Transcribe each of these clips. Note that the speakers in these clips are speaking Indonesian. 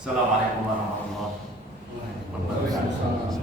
Assalamualaikum warahmatullahi wabarakatuh.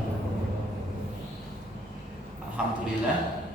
Alhamdulillah,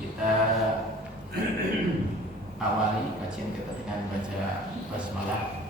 kita awali kajian kita dengan baca basmalah.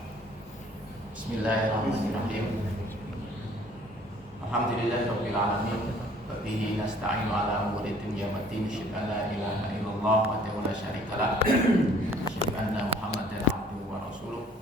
Bismillahirrahmanirrahim. Alhamdulillahirabbil alamin. Wa bihi nasta'inu ala umuri dunya waddin. Asyhadu an la ilaha illallah wahdahu la syarikalah. Asyhadu anna Muhammadan abduhu wa rasuluh.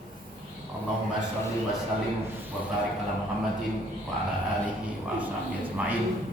Allahumma sholli wa sallim wa barik ala Muhammadin wa ala alihi wa ashabihi ajma'in.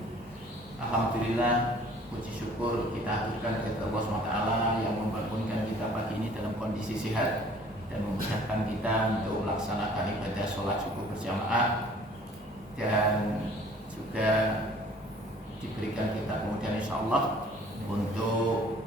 Alhamdulillah, puji syukur kita aturkan kepada Allah SWT yang membangunkan kita pagi ini dalam kondisi sehat dan memudahkan kita untuk melaksanakan ibadah sholat subuh berjamaah, dan juga diberikan kita kemudian insyaallah untuk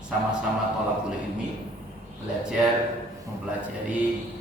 sama-sama thalabul ilmi, mempelajari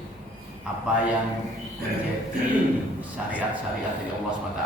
apa yang menjadi syariat-syariat dari Allah SWT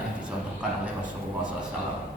yang dicontohkan oleh Rasulullah SAW.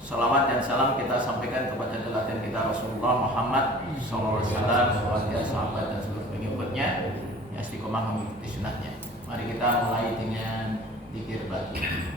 Salawat dan salam kita sampaikan kepada teladan kita Rasulullah Muhammad SAW, keluarga, sahabat dan seluruh pengikutnya yang istiqomah mengikuti sunnahnya. Mari kita mulai dengan zikir batin.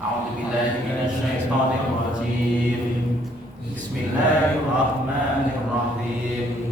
A'udzubillahi minasyaitonir rajim. Bismillahirrahmanirrahim.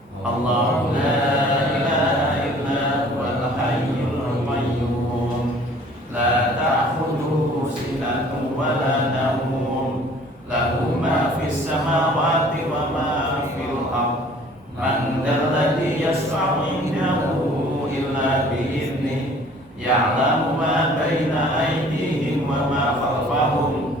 Allahu la ilaha illa huwal hayyul qayyum. La ta'khudhuhu sinatun wa la nawm. Lahu ma fis samawati wa ma fil ardh. Man dzalladzi yashfa'u 'indahu illa bi'idhnihi. Ya'lamu ma baina aydihim wa ma khalfahum.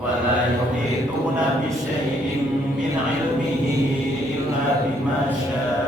Wa la yuhituna bi syai'in min 'ilmihi illa bima syaa.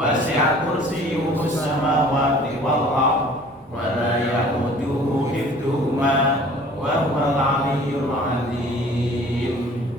Wasi'a kursiyyuhu samawati wal ardh wa la ya'uduhu hifdhuhuma wa huwal 'aliyyul 'azim.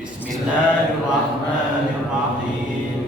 Bismillahirrahmanirrahim.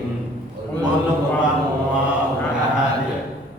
Qul huwallahu ahad,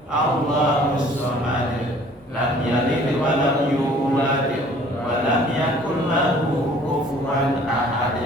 Allahus samad, lam yalid wa lam yulad wa lam yakul lahu kufuwan ahad.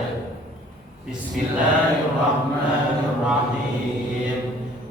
Bismillahirrahmanirrahim.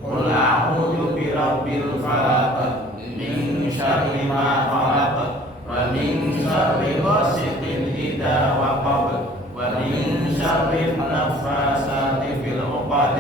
Qul a'udzu birabbil falaq, min syarri ma khalaq, wa min syarri ghasiqin idza waqab, wa min syarri naffasati fil 'uqad,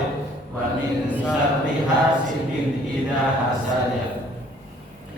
wa min syarri hasidin idza hasad.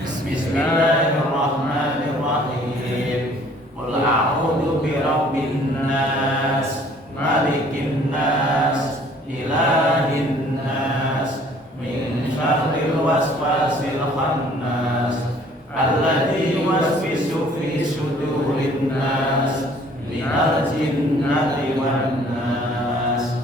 Bismillahirrahmanirrahim. Qul a'udzu birabbin nas, malikin nas, ilahin nas, min syarril waswasil khannas, alladzi yuwaswisu fi sudurin nas, minal jinnati wan nas.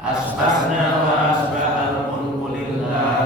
Asbahna wa asbahal mulku lillah,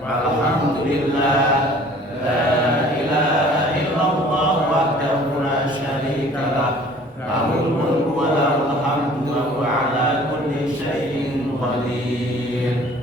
walhamdulillah, la ilaha illallah wahdahu la syarika lah, lahul mulku wa lahul hamdu wa huwa ala kulli syai'in qadir.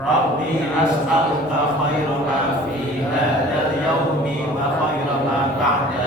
Rabbi as'aluka khaira ma fi hadzal yaumi wa khaira ma ba'da,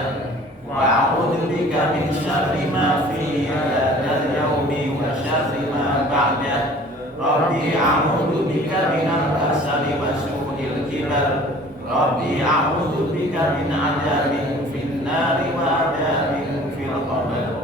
wa a'udzu bika min syarri ma fi hadzal yaumi wa syarri ma ba'da. Rabbi a'udzu bika minal kasali wa su'il kibar. Rabbi a'udzu bika min 'adzabin fin nari wa 'adzabin fil qabr.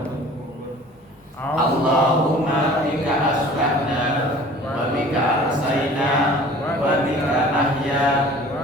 Allahumma bika asbahna wa bika amsayna wa bika nahya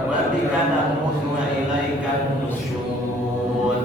wa bika namutu wa ilaika nusyur.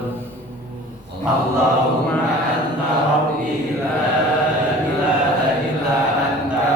Allahumma anta rabbi la ilaha illa anta,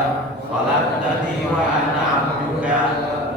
khalaqtani wa ana 'abduka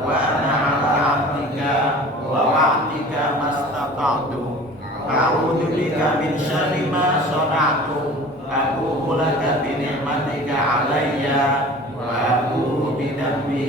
wa ana 'ala 'abdika wa wa'dika mastata'tu. A'udzu bika min syarri ma shana'tu. Aku laka bi ni'matika 'alayya wa aku bi dhanbi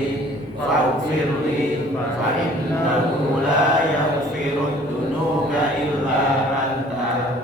faghfirli fa innahu la yaghfiru dzunuba illa anta.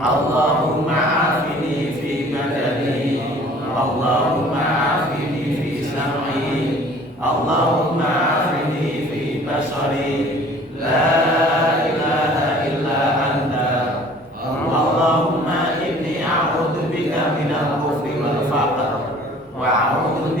Allahumma 'afini fi badani, Allahumma 'afini fi sam'i, Allahumma 'afini fi basari. La ilaha illa anta. Allahumma inni a'udzu bika minal kufri wal faqr wa a'udzu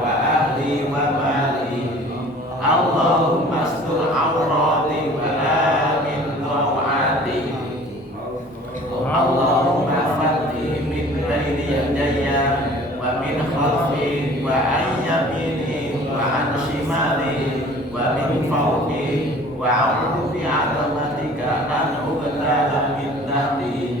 a'udzu bi'azamatika an ubtala min tahti.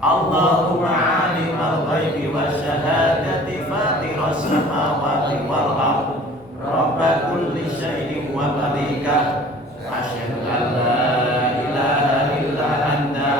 Allahumma 'alimal ghaibi wasyahadati fatiras samawati wal ardh rabba kulli syai'in wa malikah asyhadu an la ilaha illa anta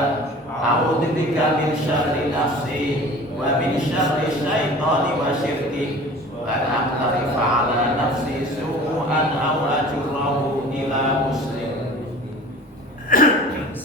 a'udzu bika min syarri nafsi wa min syarri syaitani wa syirki wa an aqtarifa 'ala nafsi su'an aw ajurrahu ila muslim.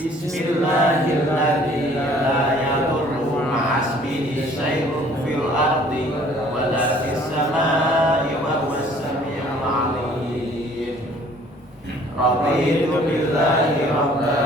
Bismillahirrahmanirrahim. La yadurru ma'asmihi syai'un fil ardi wa la fis samai wa huwas samiul 'alim. Raditu billahi rabba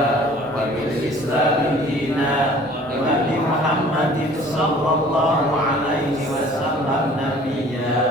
wa bil islami dina wa bi Muhammadin sallallahu alaihi wasallam nabiyya.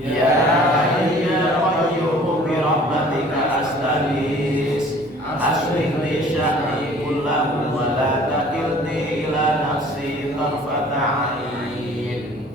Ya hayya qayyum bi rahmatika astaghis aslih li sya'ni kullahu wa la takilni ila nafsi tarfata 'ain.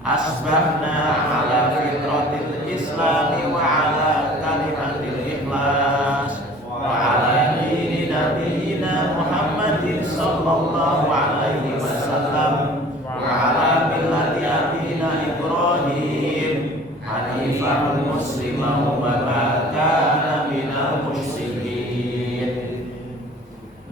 Asbahna ala fitratil islami wa ala kalimatil ikhlas wa ala dini nabiyyina Muhammadin sallallahu alaihi wasallam wa ala millati abina Ibrahim hanifan musliman wa ma kana minal musyrikin.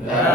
La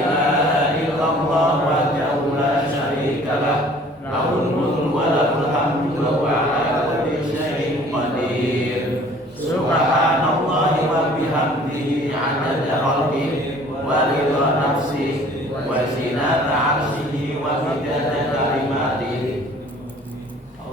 ilaha illallah wahdahu la syarika lah lahul mulku wa lahul hamdu wa huwa ala kulli syai'in qadir. Subhanallahi wa bihamdihi 'adada khalqihi wa ridha nafsihi wa zinata 'arsyihi wa midada kalimatihi.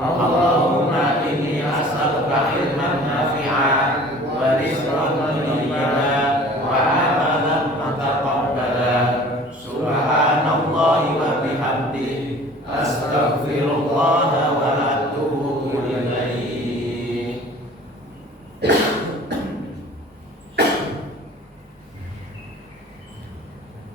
Allahumma inni as'aluka ilman nafi'an wa rizqan thayyiban wa amalan mutaqabbalan. Subhanallahi wa bihamdihi astaghfirullah wa atubu ilaih.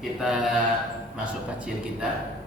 Kita masuk kajian kita.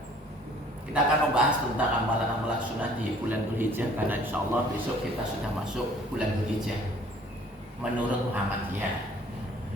Kita akan membahas tentang amalan-amalan sunnah di bulan Dzulhijjah, karena insya Allah besok kita sudah masuk bulan Dzulhijjah menurut Muhammadiyah.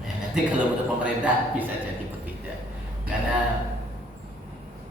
Nanti kalau menurut pemerintah bisa jadi berbeda, karena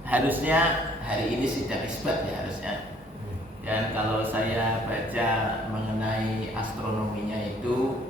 harusnya hari ini sidang isbat ya harusnya. Dan kalau saya baca mengenai astronominya itu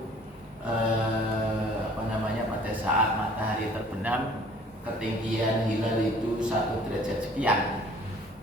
pada saat matahari terbenam, ketinggian hilal itu 1 derajat sekian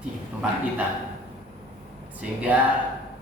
di tempat kita, sehingga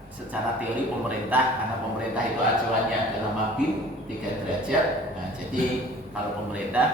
secara teori pemerintah, karena pemerintah itu acuannya adalah mabit 3 derajat, nah, jadi kalau pemerintah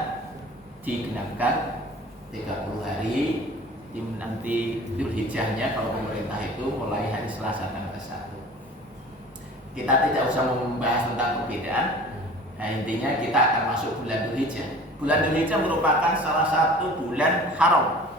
digenapkan 30 hari nanti Dzulhijjahnya kalau pemerintah itu mulai hari Selasa tanggal 1. Kita tidak usah membahas tentang perbedaan. Nah, intinya kita akan masuk bulan Dzulhijjah. Bulan Dzulhijjah merupakan salah satu bulan haram.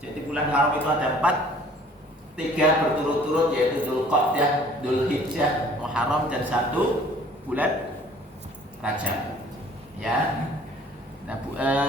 Jadi bulan haram itu ada 4, 3 berturut-turut, yaitu Dzulqa'dah, Dzulhijjah, Muharram, dan 1 bulan Rajab. Ya. Nah,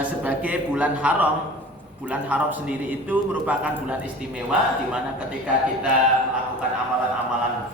sebagai bulan haram sendiri itu merupakan bulan istimewa, di mana ketika kita melakukan amalan-amalan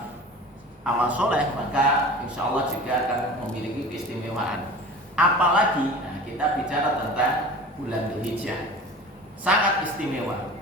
amal soleh, maka insya Allah juga akan memiliki keistimewaan. Apalagi kita bicara tentang bulan Dzulhijjah, sangat istimewa.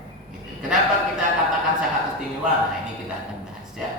Kenapa kita katakan sangat istimewa? Nah, ini kita akan bahas ya.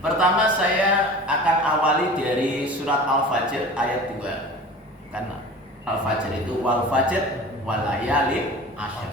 Pertama saya akan awali dari surat Al-Fajr ayat 2. Karena Al-Fajr itu wal fajr walayalin asyr.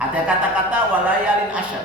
Ada kata-kata walayalin asyr,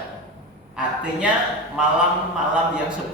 artinya malam-malam yang 10.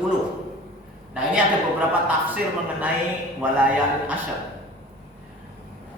Nah, ini ada beberapa tafsir mengenai walayalin asyr.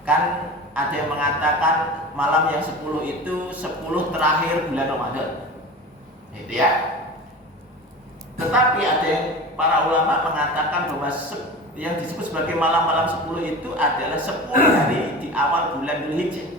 Kan ada yang mengatakan malam yang 10 itu 10 terakhir bulan Ramadan, itu ya. Tetapi ada yang para ulama mengatakan bahwa yang disebut sebagai malam-malam 10 itu adalah 10 hari di awal bulan Dzulhijjah.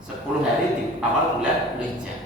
10 hari di awal bulan Dzulhijjah.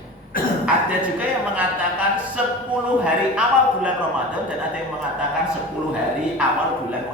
Ada juga yang mengatakan 10 hari awal bulan Ramadan, dan ada yang mengatakan 10 hari awal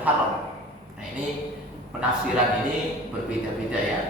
Muharram. Nah ini penafsiran ini berbeda-beda ya.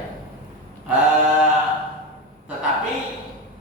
Tetapi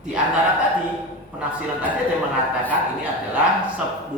di antara tadi penafsiran tadi ada yang mengatakan ini adalah 10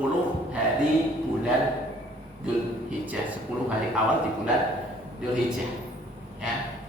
hari bulan Dzulhijjah, 10 hari awal di bulan Dzulhijjah. Ya.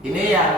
Ini yang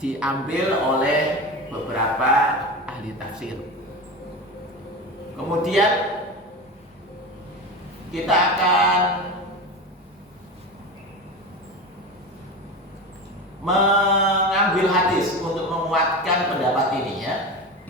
diambil oleh beberapa ahli tafsir. Kemudian kita akan mengambil hadis untuk menguatkan pendapat ini ya.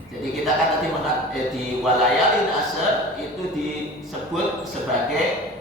Jadi kita akan nanti di walayalin asr itu disebut sebagai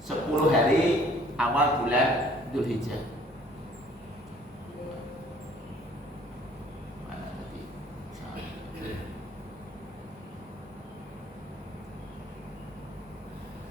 10 hari awal bulan Dzulhijjah.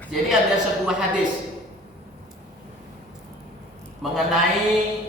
Jadi ada sebuah hadis mengenai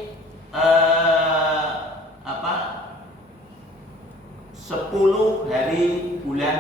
10 hari bulan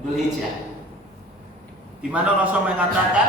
Dzulhijjah, di mana Rasul mengatakan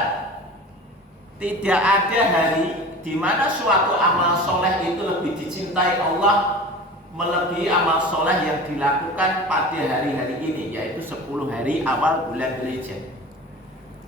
tidak ada hari di mana suatu amal soleh itu lebih dicintai Allah melebihi amal soleh yang dilakukan pada hari-hari ini, yaitu 10 hari awal bulan Dzulhijjah.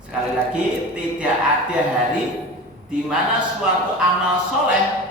Sekali lagi, tidak ada hari di mana suatu amal soleh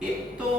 itu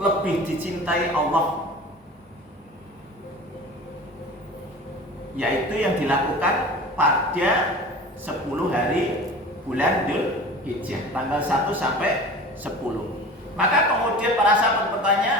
lebih dicintai Allah, yaitu yang dilakukan pada 10 hari bulan Dzulhijjah, tanggal 1 sampai 10. Maka kemudian para sahabat bertanya,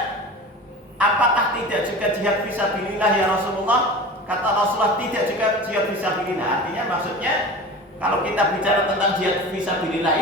apakah tidak juga jihad fisabilillah ya Rasulullah? Kata Rasulullah, tidak juga jihad fisabilillah. Artinya maksudnya kalau kita bicara tentang jihad fisabilillah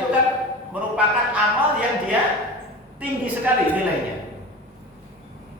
itu kan merupakan amal yang dia tinggi sekali nilainya.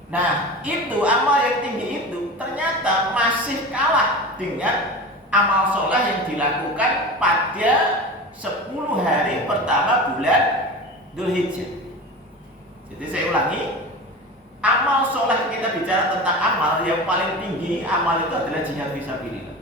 Nah, itu amal yang tinggi itu ternyata masih kalah dengan amal soleh yang dilakukan pada 10 hari pertama bulan Dzulhijjah. Jadi saya ulangi, amal soleh, kita bicara tentang amal yang paling tinggi, amal itu adalah jihad fisabilillah.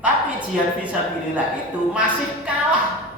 Tapi jihad fisabilillah itu masih kalah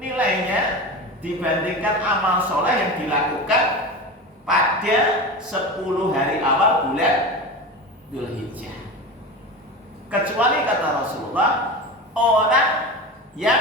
nilainya dibandingkan amal soleh yang dilakukan pada 10 hari awal bulan Dzulhijjah. Kecuali kata Rasulullah, orang yang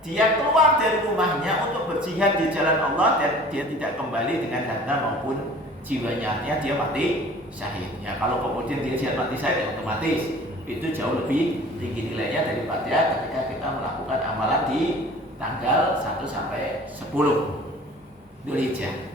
dia keluar dari rumahnya untuk berjihad di jalan Allah dan dia tidak kembali dengan harta maupun jiwanya, artinya dia mati syahid. Ya, kalau kemudian dia jihad mati syahid, otomatis itu jauh lebih tinggi nilainya daripada ketika kita melakukan amalan di tanggal 1 sampai 10 Dzulhijjah.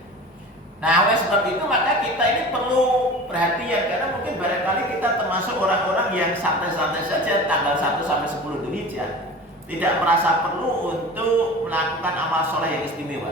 Nah, oleh sebab itu maka kita ini perlu perhatian, karena mungkin barangkali kita termasuk orang-orang yang santai-santai saja tanggal 1 sampai 10 Dzulhijjah, tidak merasa perlu untuk melakukan amal soleh yang istimewa.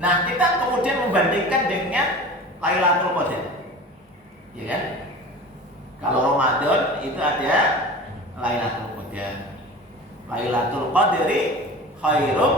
Nah, kita kemudian membandingkan dengan Lailatul Qadar, ya kan? Kalau Ramadan itu ada Lailatul Qadar. Lailatul Qadri khairum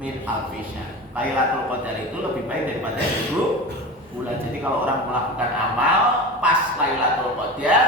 min alfi syahr. Lailatul Qadar itu lebih baik daripada 1000 bulan. Jadi kalau orang melakukan amal pas Lailatul Qadar,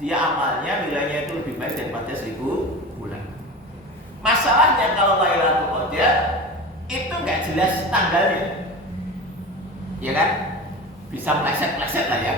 dia amalnya nilainya itu lebih baik daripada 1000 bulan. Masalahnya kalau Lailatul Qadar itu nggak jelas tanggalnya, ya kan? Bisa meleset-meleset lah ya.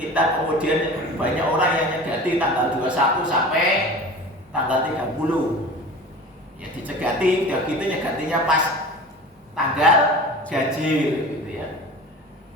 Kita kemudian banyak orang yang nyegati tanggal 21 sampai tanggal 30. Ya dicegati, udah gitu nyegatinya pas tanggal ganjil gitu ya.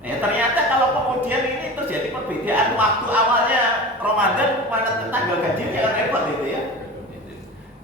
Nah, ternyata kalau kemudian ini terjadi perbedaan waktu awalnya Ramadan pada tanggal ganjilnya kan repot gitu ya.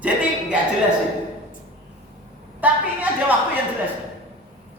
Jadi nggak jelas itu. Tapi ini ada waktu yang jelas.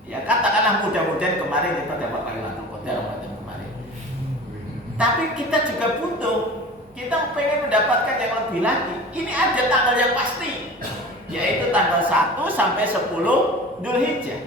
Ya katakanlah mudah-mudahan kemarin kita dapat Lailatul Qadar Ramadan kemarin. Tapi kita juga butuh, kita pengen mendapatkan yang lebih lagi. Ini ada tanggal yang pasti, yaitu tanggal 1 sampai 10 Dzulhijjah,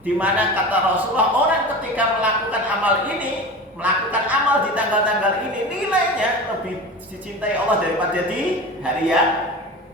di mana kata Rasulullah, orang ketika melakukan amal ini, melakukan amal di tanggal-tanggal ini, nilainya lebih dicintai Allah daripada di hari yang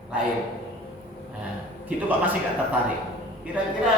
lain. Nah, gitu kok masih nggak tertarik? Kira-kira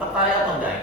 tertarik atau enggak?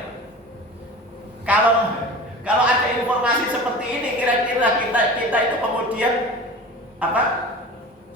Kalau ada informasi seperti ini, kira-kira kita itu kemudian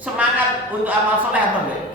semangat untuk amal soleh apa enggak?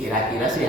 Kira-kira sih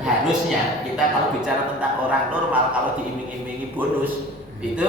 harusnya kita kalau bicara tentang orang normal, kalau diiming-imingi bonus itu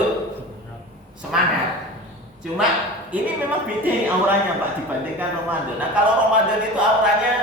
semangat. Cuma ini memang beda nih auranya Pak dibandingkan Ramadan. Nah kalau Ramadan itu auranya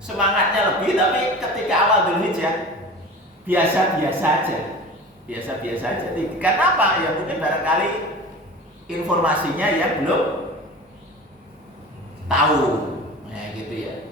semangatnya lebih, tapi ketika awal Dzulhijjah biasa-biasa aja. Kenapa? Ya mungkin barangkali informasinya ya belum tahu. Nah gitu ya.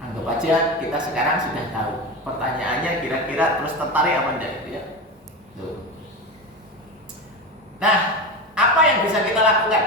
Anggap aja kita sekarang sudah tahu. Pertanyaannya kira-kira terus tertarik apa enggak gitu ya. Tuh. Nah, apa yang bisa kita lakukan?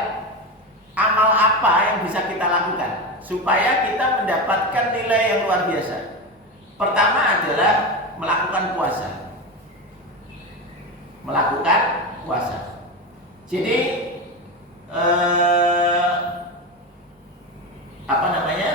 Amal apa yang bisa kita lakukan supaya kita mendapatkan nilai yang luar biasa? Pertama adalah melakukan puasa. Jadi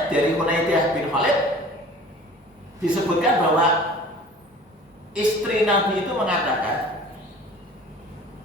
dari Hunaydah bin Khalid disebutkan bahwa istri Nabi itu mengatakan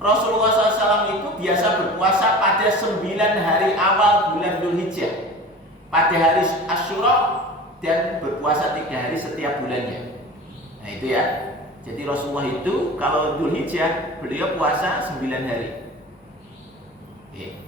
Rasulullah SAW itu biasa berpuasa pada 9 hari awal bulan Dzulhijjah, pada hari Asyura, dan berpuasa 3 hari setiap bulannya. Nah itu ya. Jadi Rasulullah itu kalau Dzulhijjah beliau puasa 9 hari. Oke.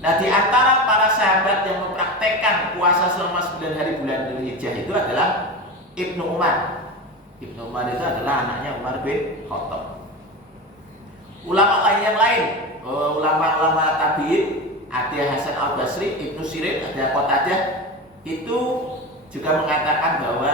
Nah di antara para sahabat yang mempraktekkan puasa selama 9 hari bulan Dzulhijjah itu adalah Ibnu Umar. Ibnu Umar itu adalah anaknya Umar bin Khattab. Ulama lain yang lain, ulama-ulama tabi'in, ada Hasan al-Basri, Ibnu Sirin, ada Qatadah, itu juga mengatakan bahwa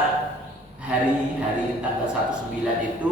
hari-hari tanggal 19 itu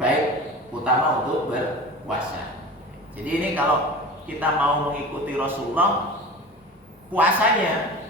baik utama untuk berpuasa. Jadi ini kalau kita mau mengikuti Rasulullah, puasanya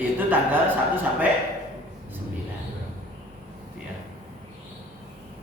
itu tanggal 1 sampai 9. Ya.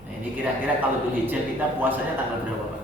Nah ini kira-kira kalau Dzulhijjah kita puasanya tanggal berapa Pak?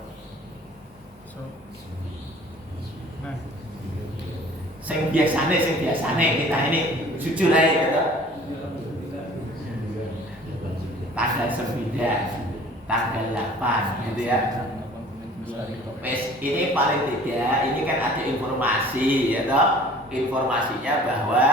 Sing biasane kita ini jujur aja gitu. Tanggal 9, tanggal 8 gitu ya. Ini paling tidak, ini kan ada informasi ya toh. Informasinya bahwa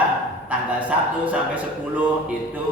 tanggal 1 sampai 10 itu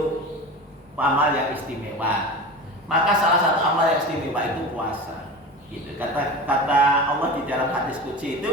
amal yang istimewa. Maka salah satu amal yang istimewa itu puasa. Gitu. Kata Allah di dalam hadis qudsi itu,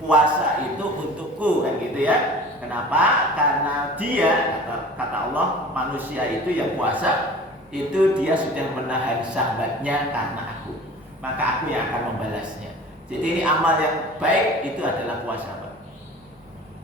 puasa itu untukku kan gitu ya. Kenapa? Karena dia kata Allah, manusia itu yang puasa itu dia sudah menahan syahwatnya karena aku. Maka aku yang akan membalasnya. Jadi ini amal yang baik itu adalah puasa Pak.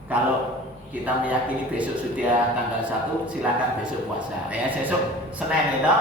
Kalau kita meyakini besok sudah tanggal 1, silakan besok puasa. Ya besok Senin itu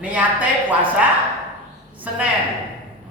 niatnya puasa Senin.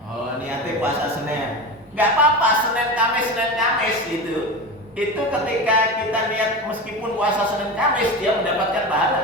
Oh niatnya puasa Senin. Nggak apa-apa Senin Kamis itu ketika kita niat meskipun puasa Senin Kamis dia mendapatkan pahala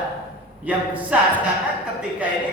yang besar karena ketika ini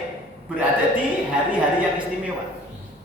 berada di hari-hari yang istimewa.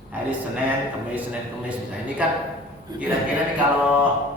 Hari Senin, Kamis misalnya ini kan kira-kira nih kalau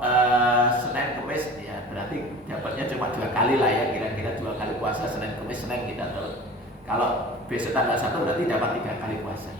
Senin, Kamis ya berarti dapatnya cuma 2 kali lah ya, kira-kira 2 kali puasa Senin, Kamis, Senin kita tahu. Kalau besok tanggal 1 berarti dapat 3 kali puasa.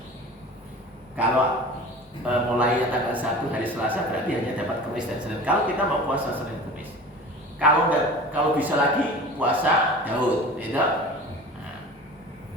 Kalau mulai tanggal 1 hari Selasa berarti hanya dapat Kamis dan Senin. Kalau kita mau puasa Senin, Kamis. Kalau bisa lagi puasa Daud, gitu.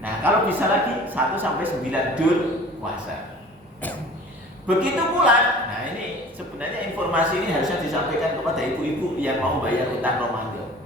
Nah, kalau bisa lagi 1 sampai 9 Dzul puasa. Begitu pula, nah ini sebenarnya informasi ini harusnya disampaikan kepada ibu-ibu yang mau bayar utang Ramadan.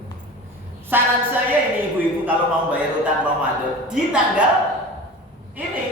Saran saya ini ibu-ibu kalau mau bayar utang Ramadan di tanggal ini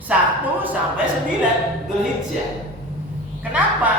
1 sampai 9 Dzulhijjah. Kenapa?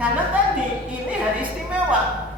Karena tadi ini hari istimewa.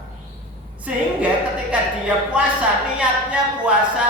Sehingga ketika dia puasa, niatnya puasa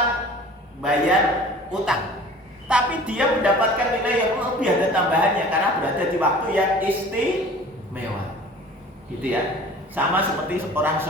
bayar utang. Tapi dia mendapatkan nilai yang lebih, ada tambahannya karena berada di waktu yang istimewa. Gitu ya. Sama seperti orang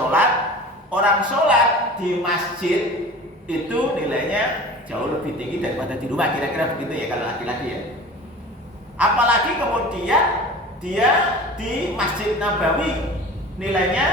sholat di masjid itu nilainya jauh lebih tinggi daripada di rumah. Kira-kira begitu ya kalau laki-laki ya. Apalagi kemudian dia di Masjid Nabawi nilainya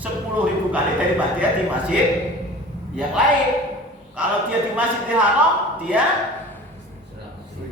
10.000 kali daripada dia di masjid yang lain. Kalau dia di Masjidil Haram dia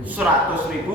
100.000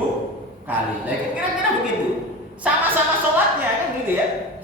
kali. Nah, kira-kira begitu. Sama-sama sholatnya kan gitu ya.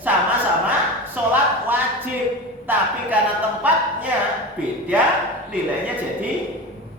sama-sama sholat wajib, tapi karena tempatnya beda, nilainya jadi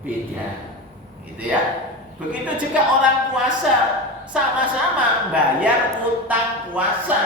beda, gitu ya. Begitu juga orang puasa, sama-sama bayar utang puasa,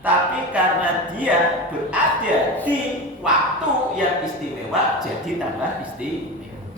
tapi karena dia berada di waktu yang istimewa, jadi tambah istimewa.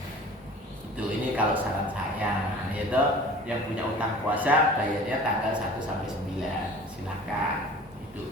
Itu ini kalau saran saya, yaitu yang punya utang puasa bayarnya tanggal 1 sampai 9, silakan. Itu.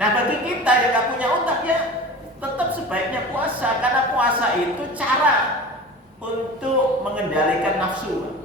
Nah bagi kita yang nggak punya utang ya tetap sebaiknya puasa, karena puasa itu cara untuk mengendalikan nafsu.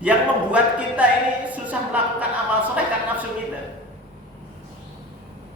Yang membuat kita ini susah melakukan amal soleh karena nafsu kita.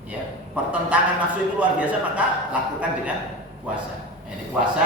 Ya, pertentangan nafsu itu luar biasa, maka lakukan dengan puasa. Ini puasa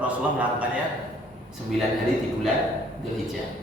Rasulullah melakukannya 9 hari di bulan Dzulhijjah.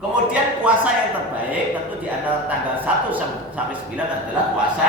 Kemudian puasa yang terbaik tentu di antara tanggal 1 sampai 9 adalah puasa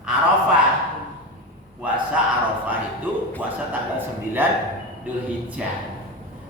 Arafah. Puasa Arafah itu puasa tanggal 9 Dzulhijjah.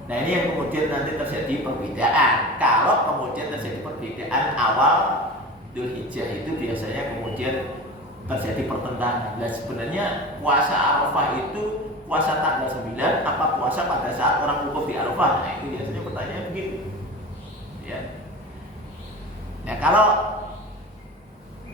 Nah ini yang kemudian nanti terjadi perbedaan. Kalau kemudian terjadi perbedaan awal Dzulhijjah itu biasanya kemudian terjadi pertentangan. Dan sebenarnya puasa Arafah itu puasa tanggal 9 apa puasa pada saat orang wukuf di Arafah? Nah itu biasanya pertanyaan begitu. Ya. Nah kalau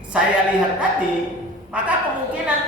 saya lihat tadi, maka kemungkinan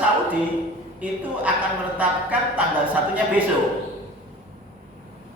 Saudi itu akan menetapkan tanggal 1-nya besok.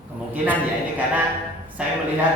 Kemungkinan ya ini karena saya melihat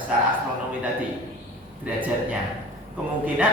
secara astronomi tadi derajatnya. Kemungkinan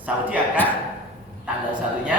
Saudi akan tanggal 1-nya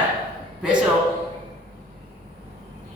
besok.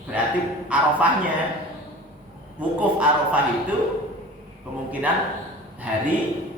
Berarti Arafahnya, wukuf Arafah itu kemungkinan hari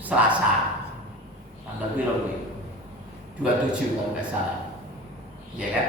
Selasa. Tanggal berapa? 27 kalau nggak salah. Ya kan?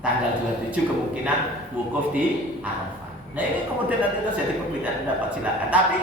Tanggal 27 kemungkinan wukuf di Arafah. Nah ini kemudian nanti terjadi perbedaan pendapat, silakan. Tapi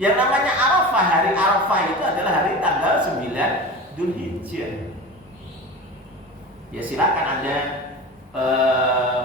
yang namanya Arafah, hari Arafah itu adalah hari tanggal 9 Dzulhijjah. Ya silakan Anda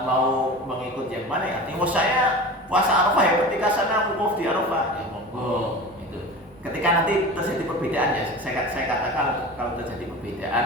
mau mengikut yang mana ya? Artinya saya puasa Arafah ya ketika sana wukuf di Arafah. Ya monggo itu. Ketika nanti terjadi perbedaan ya, saya katakan kalau terjadi perbedaan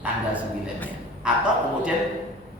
tanggal 9-nya. Atau kemudian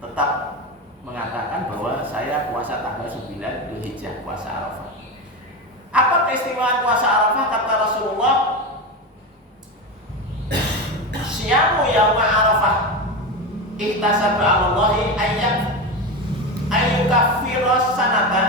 tetap mengatakan bahwa saya puasa tanggal 9 Dzulhijjah, puasa Arafah. Apa keistimewaan puasa Arafah? Kata Rasulullah, Syiamu yauma Arafah ihtasaba 'alallahi ayyukaffira sanata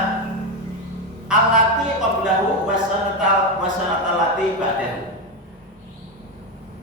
allati qablahu wa sanata allati ba'dahu.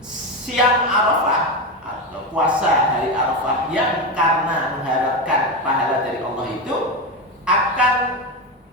Siam Arafah atau puasa hari Arafah yang karena mengharapkan pahala dari Allah itu akan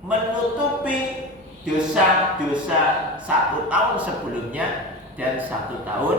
menutupi dosa-dosa 1 tahun sebelumnya dan 1 tahun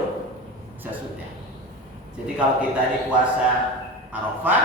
sesudah. Jadi kalau kita ini puasa Arafah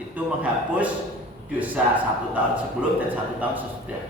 itu menghapus dosa 1 tahun sebelum dan 1 tahun sesudah.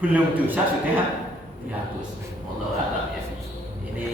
Belum dosa sudah dihapus. Wallahu a'lam ya. Ini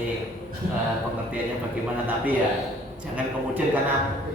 pengertiannya bagaimana, tapi ya jangan kemudian karena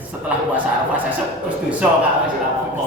setelah puasa Arafah saya terus dosa nggak masih apa-apa.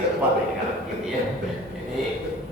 Repot ini kalau begitu ya. Ini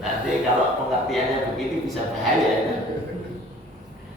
nanti kalau pengertiannya begitu bisa bahaya ya.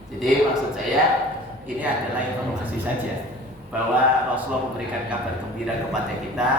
Jadi maksud saya ini adalah informasi saja bahwa Rasulullah memberikan kabar gembira kepada kita,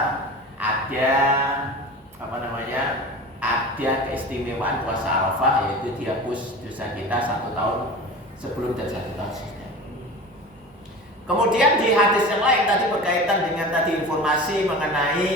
ada ada keistimewaan puasa Arafah, yaitu dihapus dosa kita 1 tahun sebelum dan 1 tahun sesudah. Kemudian di hadis yang lain tadi berkaitan dengan tadi informasi mengenai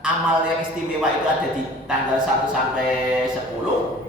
amal yang istimewa itu ada di tanggal 1 sampai 10.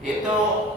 Itu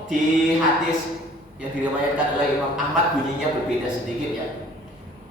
di hadis yang diriwayatkan oleh Imam Ahmad bunyinya berbeda sedikit ya.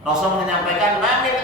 Rasul menyampaikan mamin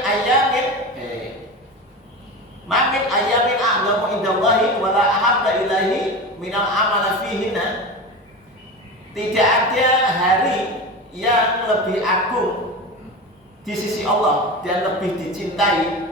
ayamin a'zamu indallahi wa la ahabba ilahi minal amal fihinna. Tidak ada hari yang lebih agung di sisi Allah dan lebih dicintai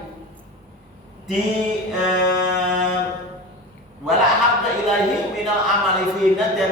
wala ahabba ilahi minal amal fihinna, dan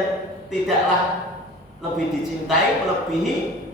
tidaklah lebih dicintai melebihi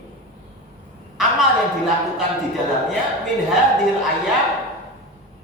amal yang dilakukan di dalamnya min hadhil ayam,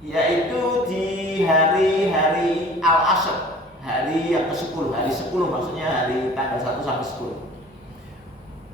yaitu di hari-hari Al-Ashr, hari yang ke-10, hari 10 maksudnya hari tanggal 1 sampai 10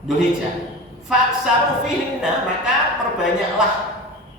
Dzulhijjah. Faksaru fihinna, maka perbanyaklah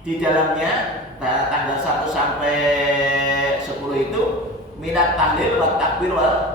di dalamnya tanggal 1 sampai 10 itu minat tahlil wa takbir wa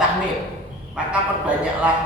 tahmid. Maka perbanyaklah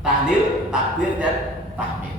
tahlil, takbir dan tahmid.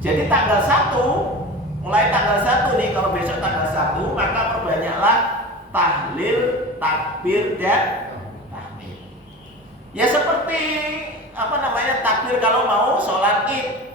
Jadi tanggal 1, mulai tanggal 1 nih, kalau besok tanggal 1, maka perbanyaklah tahlil, takbir dan tahmid. Ya seperti takbir kalau mau sholat Id.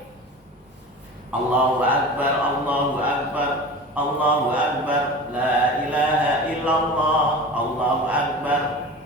Allahu Akbar, Allahu Akbar, Allahu Akbar, la ilaha illallah, Allahu Akbar,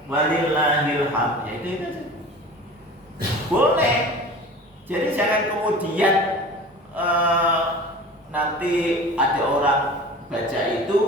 walillahil hamd. Ya itu. Boleh. Jadi jangan kemudian nanti ada orang baca itu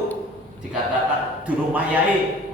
dikatakan di rumah yai.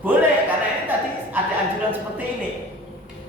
Boleh, karena ini tadi ada anjuran seperti ini.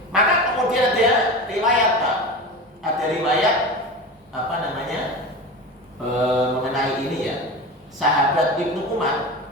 Maka kemudian ada riwayat, Pak. Ada riwayat mengenai ini ya. Sahabat Ibnu Umar.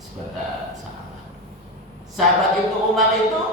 Sebentar, salah. Sahabat Ibnu Umar itu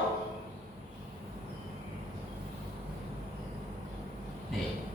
nih.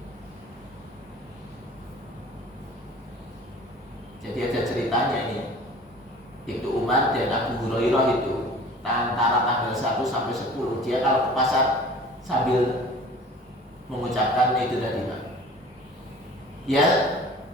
Jadi ada ceritanya ini. Ibnu Umar dan Abu Hurairah itu antara tanggal 1 sampai 10 dia kalau ke pasar sambil mengucapkan itu tadi, Pak. Ya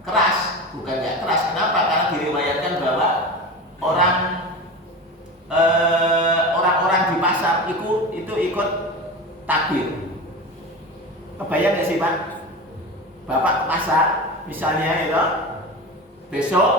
keras, bukan ya keras. Kenapa? Karena diriwayatkan bahwa orang-orang di pasar itu ikut takbir. Kebayang nggak sih, Pak? Bapak ke pasar misalnya itu besok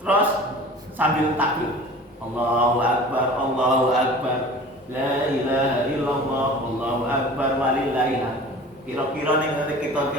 terus sambil takbir. Allahu Akbar, Allahu Akbar, la ilaha illallah, Allahu Akbar, walillahil hamd. Kira-kira nih nanti kita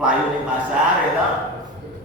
melayu ning pasar ya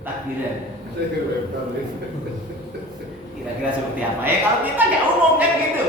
takbiran. Kira-kira seperti apa? Kalau kita nggak umum kan gitu.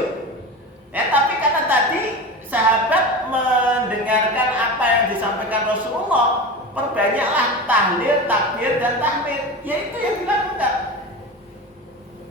Tapi karena tadi sahabat mendengarkan apa yang disampaikan Rasulullah, perbanyaklah tahlil, takbir dan tahmid. Ya itu yang dilakukan.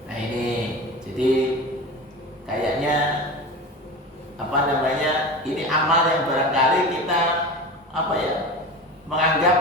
Nah ini, jadi kayaknya ini amal yang barangkali kita menganggap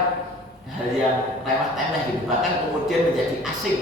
hal yang remeh-temeh gitu, bahkan kemudian menjadi asing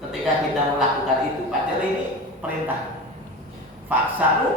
ketika kita melakukan itu. Padahal ini perintah. Faksaru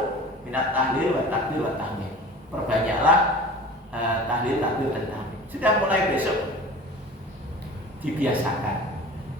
minat tahlil wa takbir wa tahmid. Perbanyaklah tahlil, takbir dan tahmid. Sudah mulai besok dibiasakan.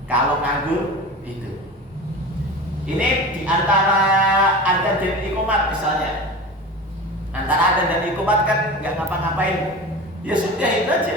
Kalau nganggur itu. Ini di antara adzan dan iqamat misalnya. Antara adzan dan iqamat kan nggak ngapa-ngapain. Ya sudah itu aja.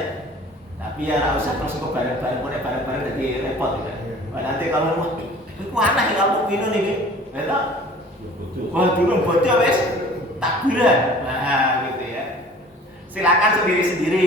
Tapi ya nggak usah terus bareng-bareng jadi repot ya. Nanti kalau mau, itu aneh kalau minum ini, betul? Wah dulu bocah wes takbiran, nah gitu ya. Silakan sendiri-sendiri.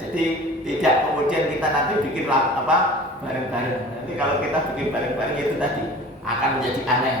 Jadi tidak kemudian kita nanti bikin bareng-bareng. Nanti kalau kita bikin bareng-bareng itu tadi akan menjadi aneh.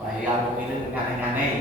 Wah ilmu ini aneh-aneh.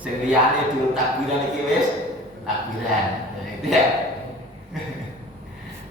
Sing liyane dulu takbiran iki wis takbiran. Nah itu ya.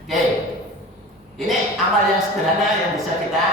Oke. Ini amal yang sederhana yang bisa kita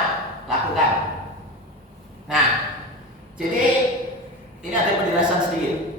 lakukan. Nah, jadi ini ada penjelasan sedikit.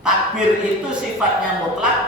Takbir itu sifatnya mutlak,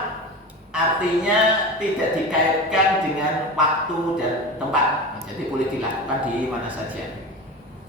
artinya tidak dikaitkan dengan waktu dan tempat. Jadi boleh dilakukan di mana saja.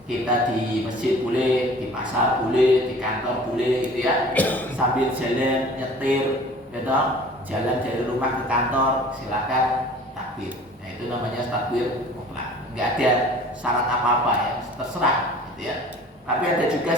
Kita di masjid boleh, di pasar boleh, di kantor boleh, gitu ya. Sambil jalan nyetir, gitu, jalan dari rumah ke kantor, silakan takbir. Nah itu namanya takbir mutlak. Nggak ada syarat apa-apa ya, terserah, gitu ya. Tapi ada juga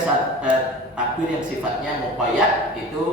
takbir yang sifatnya muqayyad, itu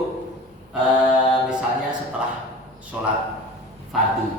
misalnya setelah sholat fardu.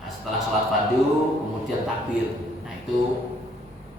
Nah, setelah sholat fardu kemudian takbir. Nah itu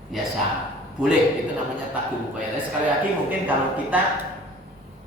biasa, boleh. Itu namanya takbir muqayyad. Sekali lagi mungkin kalau kita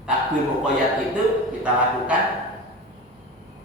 takbir muqayyad itu kita lakukan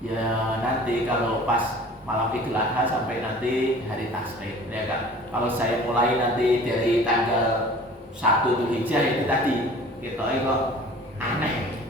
ya nanti kalau pas malam Idul Adha sampai nanti hari Tasyrik, ya kan. Kalau saya mulai nanti dari tanggal 1 Dzulhijjah itu tadi, kita kok aneh.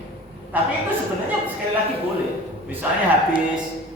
Tapi itu sebenarnya sekali lagi boleh. Misalnya habis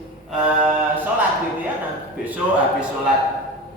sholat gitu ya, nah besok habis sholat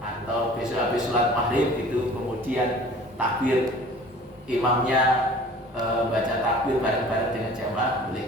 atau besok habis sholat maghrib gitu, kemudian takbir imamnya baca takbir bareng-bareng dengan jamaah boleh.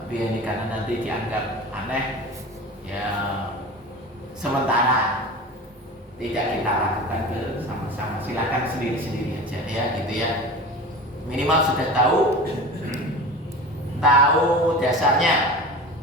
Tapi ini karena nanti dianggap aneh, ya sementara tidak kita lakukan bersama-sama. Silakan sendiri-sendiri aja ya, gitu ya. Minimal sudah tahu dasarnya.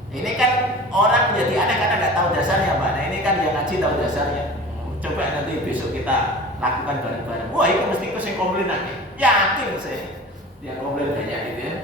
Ini kan orang menjadi aneh karena nggak tahu dasarnya, Pak. Nah ini kan yang ngaji tahu dasarnya. Coba nanti besok kita lakukan bareng-bareng. Wah itu mesti saya komplain lagi. Yakin saya. Dia komplain banyak gitu ya.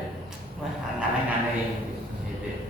Wah aneh-aneh gitu.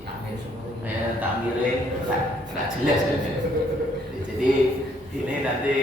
Diambil semua. Tak miring, nggak jelas. Jadi ini nanti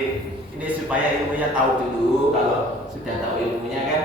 ini supaya ilmunya tahu dulu. Kalau sudah tahu ilmunya kan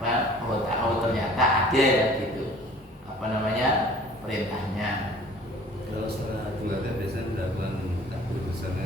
tahu ternyata ada gitu perintahnya. Kalau setelah keluarga biasanya melakukan takbir bersama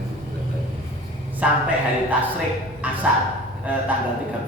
sampai hari tasyrik asar tanggal 13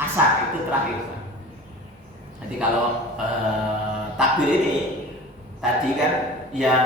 asar itu terakhir. Nanti kalau takbir ini tadi kan yang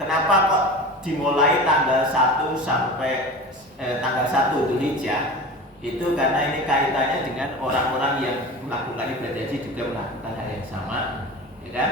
kenapa kok dimulai tanggal 1 sampai tanggal 1 Dzulhijjah itu karena ini kaitannya dengan orang-orang yang melakukan ibadah haji juga melakukan hal yang sama, ya kan?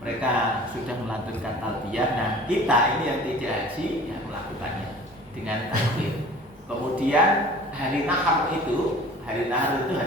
Mereka sudah melantunkan talbiyah. Nah, kita ini yang tidak haji yang melakukannya dengan takbir. Kemudian hari nahar itu hari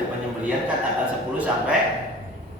penyembelihan kan tanggal 10 sampai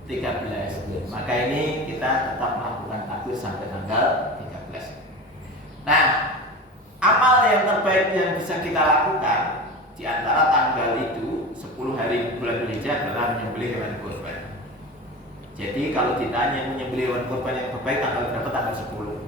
13. Maka ini kita tetap melakukan takbir sampai tanggal 13. Nah, amal yang terbaik yang bisa kita lakukan di antara tanggal itu 10 hari bulan Dzulhijjah adalah menyembelih hewan kurban. Jadi kalau ditanya menyembelih hewan kurban yang terbaik tanggal berapa? Tanggal 10.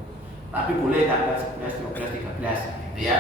Tapi boleh tanggal 11, 12, 13 gitu ya.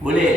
Boleh.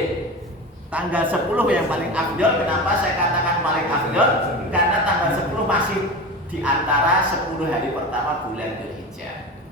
Tanggal 10 yang paling afdol. Kenapa saya katakan paling afdol? Karena tanggal 10 masih di antara 10 hari pertama bulan Dzulhijjah.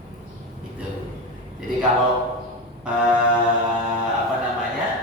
Itu. Jadi kalau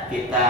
kita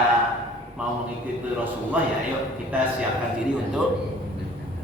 mau mengikuti Rasulullah ya, ayo kita siapkan diri untuk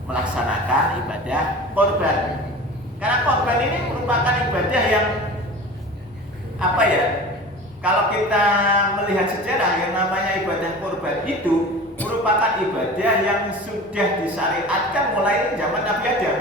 melaksanakan ibadah korban. Karena korban ini merupakan ibadah yang kalau kita melihat sejarah yang namanya ibadah korban itu merupakan ibadah yang sudah disyariatkan mulai zaman Nabi Adam.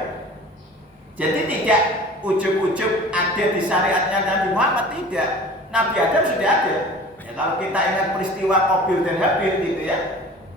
Jadi tidak ujug-ujug ada di syariatnya Nabi Muhammad, tidak. Nabi Adam sudah ada. Ya, kalau kita ingat peristiwa Qabil dan Habil gitu ya,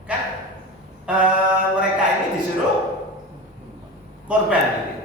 kan mereka ini disuruh korban gitu.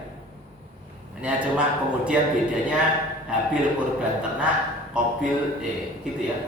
Ini cuma kemudian bedanya Habil korban ternak, Qabil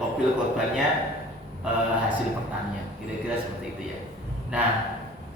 Qabil korbannya hasil pertanian. Kira-kira seperti itu ya. Nah,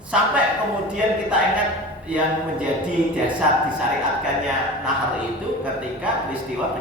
sampai kemudian kita ingat yang menjadi dasar disyariatkannya nahar itu ketika peristiwa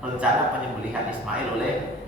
rencana penyembelihan Ismail oleh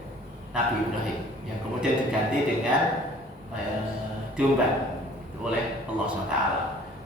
Nabi Ibrahim yang kemudian diganti dengan domba oleh Allah SWT.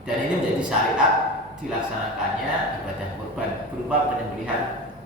Dan ini menjadi syariat dilaksanakannya ibadah kurban berupa penyembelihan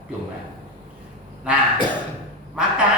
domba. Nah, maka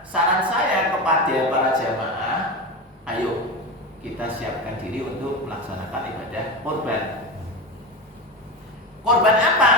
saran saya kepada para jamaah, ayo kita siapkan diri untuk melaksanakan ibadah kurban. Kurban apa?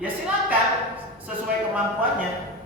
Ya silakan sesuai kemampuannya.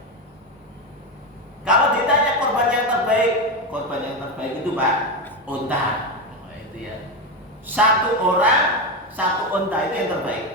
Kalau ditanya kurban yang terbaik itu Pak, unta. Oh, itu ya. Satu orang, satu unta itu yang terbaik.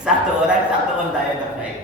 Satu orang, satu unta yang terbaik.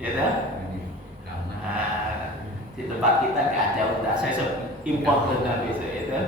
Ya dah? Nah, di tempat kita nggak ada unta. Saya impor unta besok itu.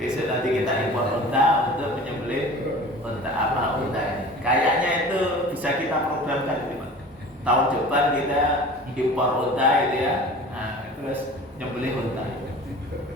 Besok nanti kita impor unta untuk menyembelih unta ini. Kayaknya itu bisa kita programkan gitu. Tahun depan kita impor unta itu ya. Nah, terus nyembelih unta.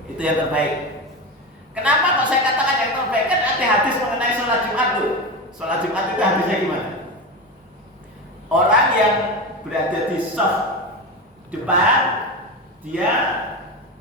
Itu yang terbaik. Kenapa kok saya katakan yang terbaik? Kan ada hadis mengenai sholat Jumat tuh. Sholat Jumat itu hadisnya gimana? Orang yang berada di shaf depan, dia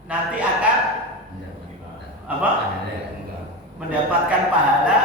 nanti akan mendapatkan pahala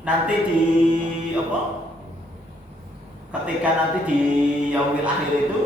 nanti ketika nanti di yaumil akhir itu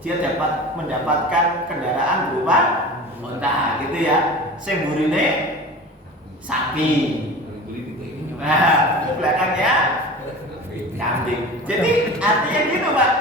dia dapat mendapatkan kendaraan berupa unta gitu ya. Sing burine sapi. Nah, belakangnya kambing. Jadi artinya gitu, Pak.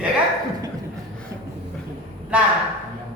Ya kan? Nah,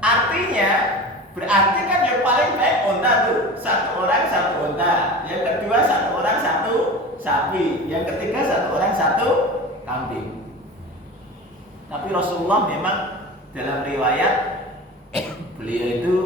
artinya berarti kan yang paling baik unta tuh, satu orang satu unta, yang kedua satu orang satu sapi, yang ketiga satu orang satu kambing. Tapi Rasulullah memang dalam riwayat beliau itu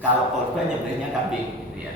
kalau korban nyembelihnya kambing gitu ya.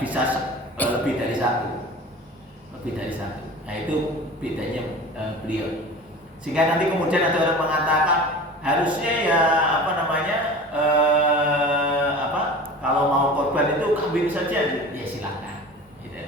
Bisa lebih dari satu. Nah itu bedanya beliau. Sehingga nanti kemudian ada orang mengatakan harusnya ya kalau mau korban itu kambing saja, ya silakan. Gitu.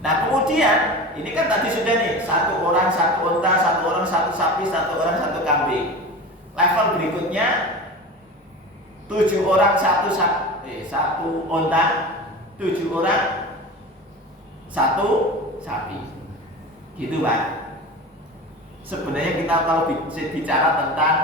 Nah kemudian ini kan tadi sudah nih satu orang satu unta, satu orang satu sapi, satu orang satu kambing. Level berikutnya 7 orang satu unta, 7 orang satu sapi. Gitu Pak. Sebenarnya kita kalau bicara tentang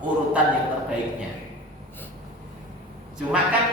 urutan yang terbaiknya. Cuma kan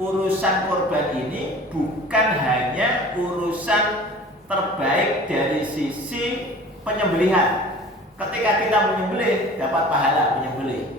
urusan korban ini bukan hanya urusan terbaik dari sisi penyembelihan. Ketika kita menyembelih dapat pahala penyembelih,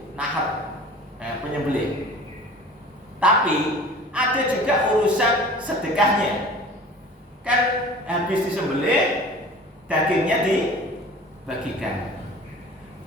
penyembelih. Tapi ada juga urusan sedekahnya. Kan habis disembelih dagingnya dibagikan.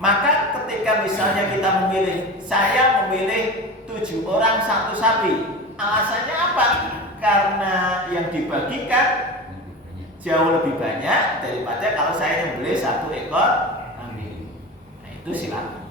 Maka ketika misalnya kita saya memilih 7 orang satu sapi, alasannya apa? Karena yang dibagikan jauh lebih banyak daripada kalau saya nyembelih 1 ekor kambing. Nah itu silakan.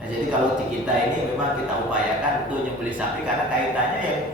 Nah jadi kalau di kita ini memang kita upayakan untuk nyembelih sapi karena kaitannya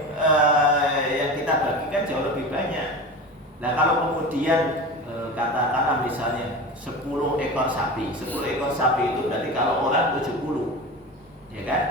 yang kita bagikan jauh lebih banyak. Nah kalau kemudian katakanlah misalnya 10 ekor sapi itu berarti kalau orang 70, ya kan?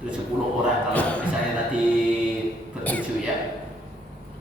70 orang kalau misalnya tadi bertujuh ya,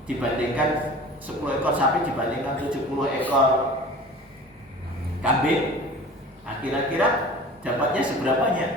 dibandingkan 10 ekor sapi dibandingkan 70 ekor kambing, nah kira-kira dapatnya seberapanya?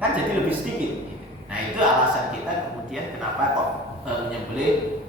Kan jadi lebih sedikit. Nah itu alasan kita kemudian kenapa kok menyembelih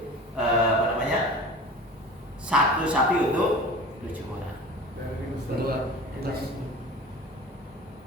satu sapi untuk 7 orang.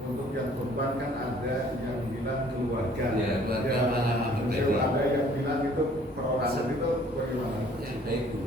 Untuk yang korban kan ada yang bilang keluarga. Ya, keluarga ada yang bilang itu perorangan itu bagaimana? Yang baik itu.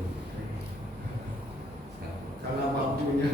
Karena mampunya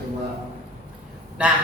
cuma. Nah,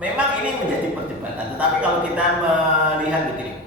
memang ini menjadi perdebatan. Tetapi kalau kita melihat begini,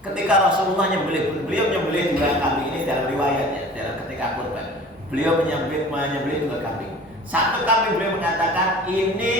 ketika Rasulullah beliau menyembelih 2 kambing ini dalam riwayatnya, dalam ketika korban, beliau menyembelih 2 kambing. 1 kambing beliau mengatakan ini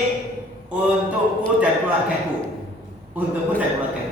untukku dan keluargaku.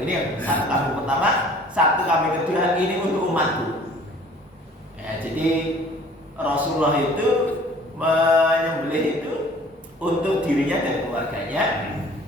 Ini yang 1 kambing pertama, 1 kambing kedua ini untuk umatku. Ya, jadi Rasulullah itu menyembelih itu untuk dirinya dan keluarganya,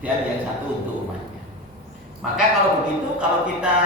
dan yang 1 untuk umatnya. Maka kalau begitu, kalau kita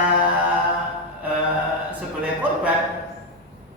sebagai korban,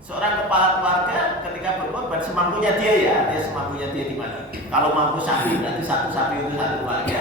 seorang kepala keluarga ketika berkorban semampunya dia ya, semampunya dia di mana. Kalau mampu sapi berarti 1 sapi untuk 1 keluarga.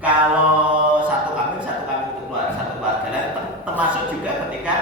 Kalau 1 kambing untuk satu keluarga. Dan termasuk juga ketika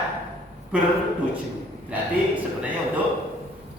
bertujuh, berarti sebenarnya untuk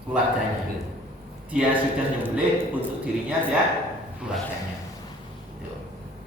keluarganya. Dia sudah nyembelih untuk dirinya dan keluarganya.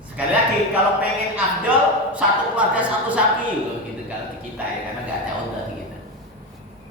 Sekali lagi, kalau pengen afdol 1 keluarga 1 sapi, gitu kalau di kita ya, karena nggak ada unta di kita.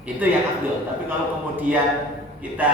Itu yang afdol. Tapi kalau kemudian kita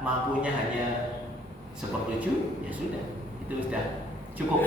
mampunya hanya 1/7, ya sudah, itu sudah cukup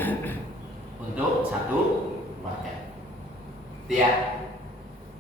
untuk 1 keluarga. Ya.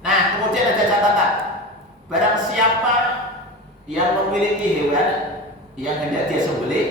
Nah, kemudian ada catatan. Barang siapa yang memiliki hewan yang hendak dia sembelih,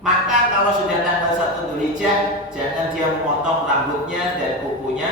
maka kalau sudah tanggal 1 Dzulhijjah, jangan dia memotong rambutnya dan kukunya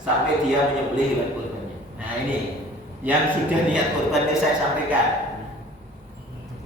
sampai dia menyembelih hewan kurbannya. Nah ini yang sudah niat kurban ini saya sampaikan.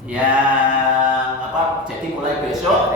Yang jadi mulai besok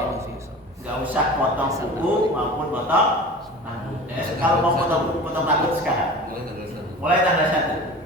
nggak usah potong kuku maupun potong rambut. Kalau mau potong kuku, potong rambut sekarang. Mulai tanggal 1.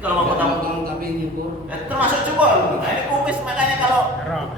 kalau mau potong tapi nyukur. termasuk cukur. Nah ini kumis, makanya kalau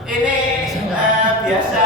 ini biasa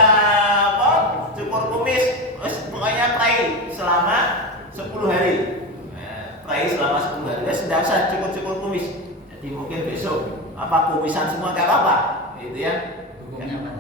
apa cukur kumis, pokoknya prai selama 10 hari. Prai selama 10 hari. Sudah usah cukur kumis. Jadi mungkin besok kumisan semua gak apa-apa, gitu ya. Hukumnya apa?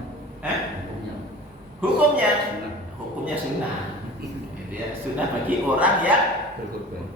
Hukumnya sunnah. Gitu ya. Sunnah bagi orang yang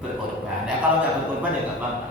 berkorban. Ya kalau nggak berkorban ya nggak apa-apa.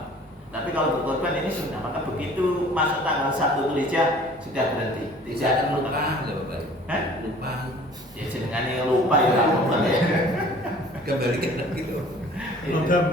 Tapi kalau berkorban ini sunnah, maka begitu masuk tanggal 1 Dzulhijjah sudah berhenti. Tidak lupa. Ya jenengan lupa ya apa ya. Kembalikan lagi loh. Nodam.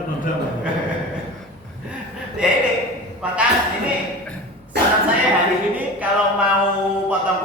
Ya ini, maka ini saran saya hari ini kalau mau potong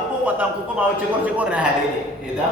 kuku, mau cukur nah hari ini, gitu.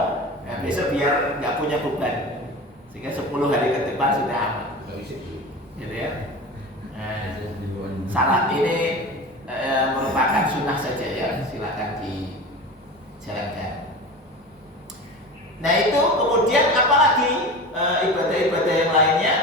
Ya, besok biar nggak punya beban, sehingga 10 hari ke depan sudah aman, gitu ya. Salat ini merupakan sunnah saja ya, silakan dijalankan. Nah itu kemudian apalagi ibadah-ibadah yang lainnya,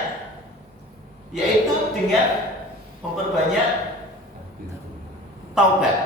yaitu dengan memperbanyak taubat.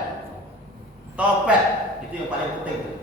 Taubat itu yang paling penting tuh.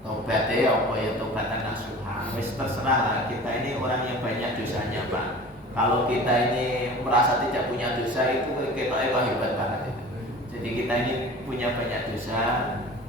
Taubat apa ya, taubatan nasuha. Wis terserah lah, kita ini orang yang banyak dosanya Pak. Kalau kita ini merasa tidak punya dosa itu kita hebat banget itu. Jadi kita ini punya banyak dosa.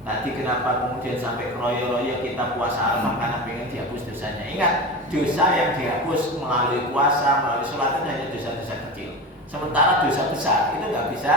Tadi kenapa kemudian sampai keroyo-royo kita puasa Arafah karena pengen dihapus dosanya. Ingat, dosa yang dihapus melalui puasa, melalui sholat itu hanya dosa-dosa kecil. Sementara dosa besar itu nggak bisa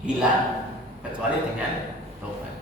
hilang kecuali dengan tobat.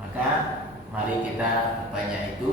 Maka mari kita perbanyak itu.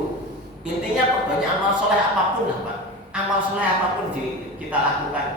Intinya perbanyak amal soleh apapun lah Pak. Amal soleh apapun kita lakukan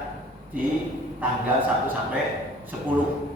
di tanggal 1 sampai 10.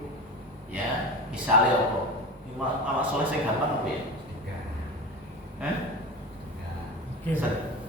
Ya, misalnya apa? Amal soleh saya gampang apa ya?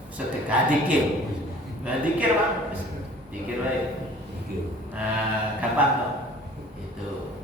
Sedekah, dikir. Nah, dikir Pak. Dikir baik. Gampang tuh. Itu.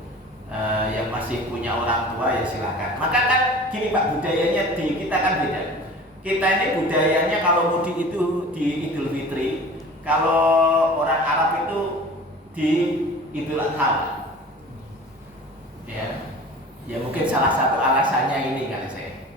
Yang masih punya orang tua ya silakan. Maka kan gini Pak, budayanya di kita kan beda. Kita ini budayanya kalau mudik itu di Idul Fitri, kalau orang Arab itu di Idul Adha. Ya mungkin salah satu alasannya ini kali saya.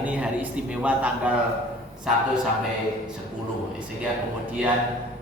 Ini hari istimewa tanggal 1 sampai 10, sehingga kemudian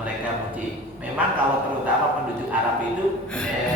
mereka mudik. Memang kalau terutama penduduk Arab itu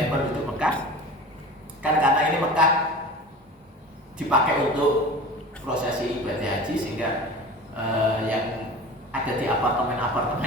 penduduk Mekah, kan karena ini Mekah dipakai untuk prosesi ibadah haji, sehingga yang ada di apartemen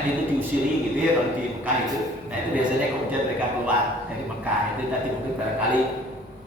itu diusiri gitu ya kalau di Mekah itu. Nah itu biasanya kemudian mereka keluar dari Mekah. Itu tadi mungkin barangkali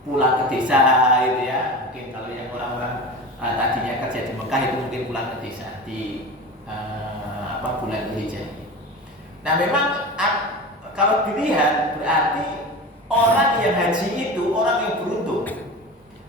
pulang ke desa itu ya. Mungkin kalau yang orang-orang tadinya kerja di Mekah itu mungkin pulang ke desa di bulan Dzulhijjah. Nah memang kalau dilihat berarti orang yang haji itu orang yang beruntung,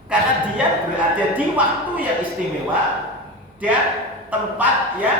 karena dia berada di waktu yang istimewa dan tempat yang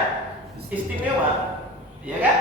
istimewa, ya kan?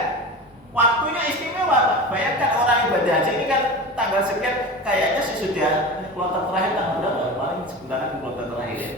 Waktunya istimewa Pak. Bayangkan orang ibadah haji ini kan tanggal sekian, kayaknya sih sudah kloter terakhir tanggal berapa? Paling sebentar lagi kloter terakhir ya.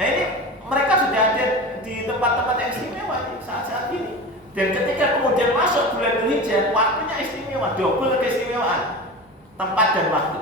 Nah ini mereka sudah ada di tempat-tempat yang istimewa saat-saat ini. Dan ketika kemudian masuk bulan Dzulhijjah, waktunya istimewa, double keistimewaan tempat dan waktu.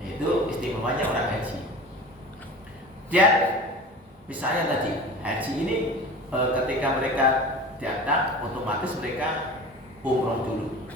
Itu istimewanya orang haji. Dan misalnya tadi haji ini ketika mereka datang, otomatis mereka umroh dulu.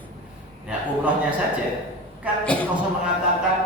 Nah umrohnya saja kan Rasul mengatakan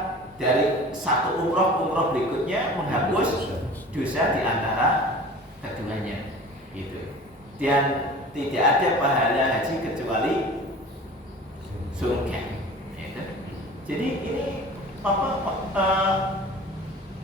dari satu umroh berikutnya menghapus dosa di antara keduanya, gitu. Dan tidak ada pahala haji kecuali surga. Gitu. Jadi ini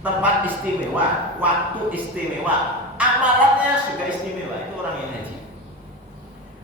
tempat istimewa, waktu istimewa, amalannya juga istimewa. Itu orang yang haji.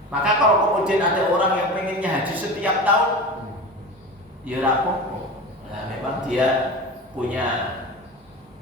Maka kalau kemudian ada orang yang pengennya haji setiap tahun, ya rapopo. Nah, memang dia punya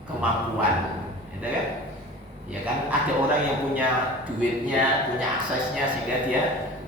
kemampuan, gitu kan? Ya kan, ada orang yang punya duitnya, punya aksesnya sehingga dia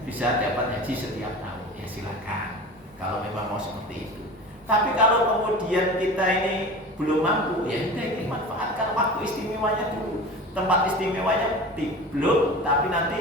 bisa dapat haji setiap tahun. Ya silakan. Kalau memang mau seperti itu. Tapi kalau kemudian kita ini belum mampu, ya ini manfaatkan waktu istimewanya dulu. Tempat istimewanya belum, tapi nanti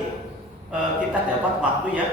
kita dapat waktu yang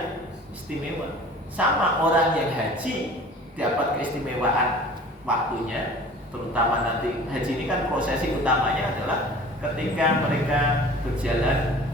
istimewa. Sama orang yang haji dapat keistimewaan waktunya, terutama nanti haji ini kan prosesi utamanya adalah ketika mereka berjalan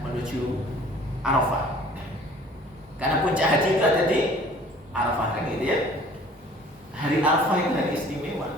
menuju Arafah. Karena puncak haji itu ada di Arafah kan gitu ya. Hari Arafah itu hari istimewa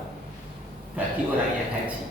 bagi orang yang haji.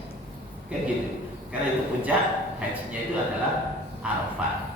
Kan gitu. Karena itu puncak hajinya itu adalah Arafah.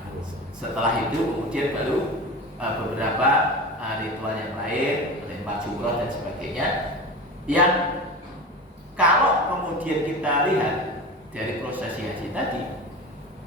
Setelah itu kemudian baru beberapa ritual yang lain, lempar jumroh dan sebagainya. Yang kalau kemudian kita lihat dari prosesi haji tadi,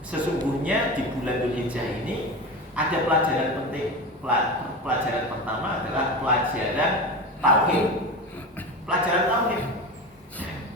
sesungguhnya di bulan Dzulhijjah ini ada pelajaran penting. Pelajaran pertama adalah pelajaran tauhid. Pelajaran tauhid.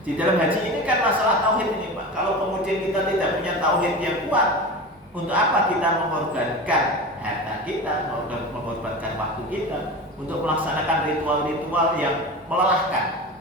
Di dalam haji ini kan masalah tauhid ini, Pak. Kalau kemudian kita tidak punya tauhid yang kuat, untuk apa kita mengorbankan harta kita, mengorbankan waktu kita untuk melaksanakan ritual-ritual yang melelahkan,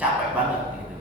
capek banget gitu,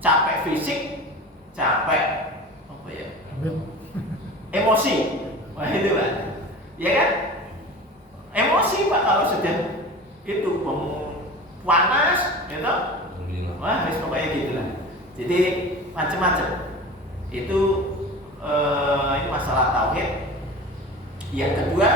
capek fisik, capek apa ya, emosi, wah itu Pak, ya kan, emosi Pak kalau sudah itu panas, gitu, wah pokoknya gitulah, jadi macam-macam itu. Ini masalah tauhid. Yang kedua,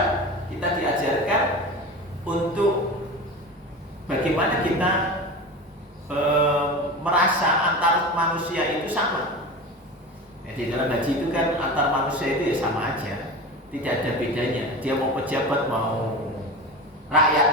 kita diajarkan untuk bagaimana kita merasa antar manusia itu sama. Ya, di dalam haji itu kan antar manusia itu ya sama aja, tidak ada bedanya. Dia mau pejabat mau rakyat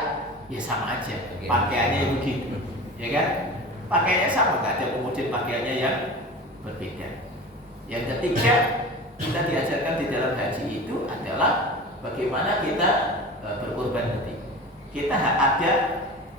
ya sama aja. Pakaiannya begitu, ya kan? Pakaiannya sama, nggak ada kemudian pakaiannya yang berbeda. Yang ketiga, kita diajarkan di dalam haji itu adalah bagaimana kita berkorban nanti. Kita ada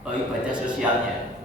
ibadah sosialnya.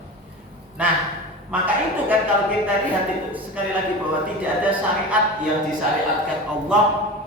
Nah, maka itu kan kalau kita lihat itu sekali lagi bahwa tidak ada syariat yang disyariatkan Allah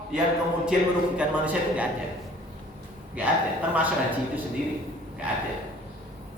yang kemudian merugikan manusia itu nggak ada, termasuk haji itu sendiri nggak ada.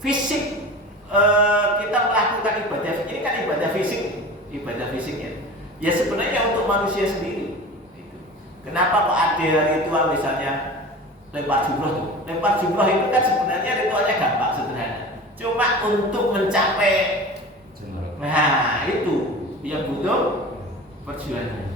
Fisik kita melakukan ibadah ini kan ibadah fisiknya. Ya sebenarnya untuk manusia sendiri. Kenapa kok ada ritual misalnya lempar jumroh tuh? Lempar jumroh itu kan sebenarnya ritualnya gampang, sederhana. Cuma untuk mencapai, nah itu yang butuh perjuangan.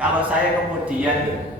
Kalau saya kemudian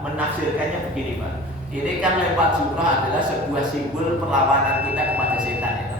menafsirkannya begini Pak, ini kan lempar jumroh adalah sebuah simbol perlawanan kita kepada setan itu.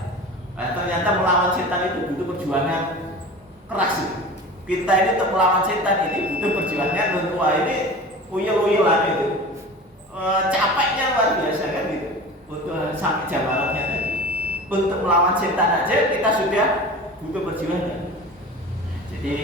Nah, ternyata melawan setan itu butuh perjuangan keras. Kita ini untuk melawan setan ini butuh perjuangan untuk ini uyel-uyelan itu. Capeknya luar biasa kan gitu. Untuk sampai jamaratnya tadi. Untuk melawan setan aja kita sudah butuh perjuangan. Jadi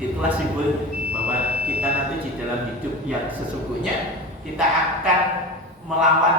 itulah simbol bahwa kita nanti di dalam hidup yang sesungguhnya kita akan melawan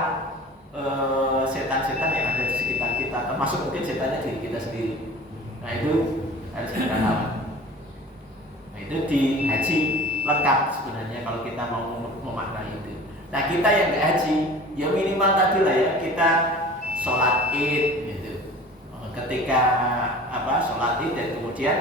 setan-setan yang ada di sekitar kita, termasuk mungkin setannya diri kita sendiri. Nah itu harus kita lawan. Nah itu di haji lengkap sebenarnya kalau kita mau memaknai itu. Nah kita yang nggak haji, ya minimal tadi lah ya kita sholat id gitu. Ketika sholat id dan kemudian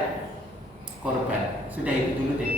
korban, sudah itu dulu deh.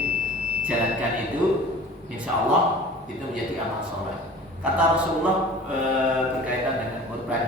Jalankan itu, insya Allah itu menjadi amal sholat. Kata Rasulullah berkaitan dengan korban.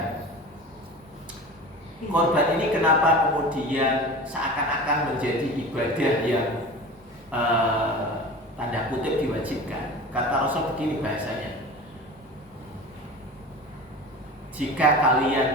Korban ini kenapa kemudian seakan-akan menjadi ibadah yang tanda kutip diwajibkan? Kata Rasul begini bahasanya, jika kalian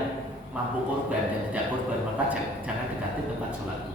mampu korban dan tidak korban maka jangan dekati tempat sholat.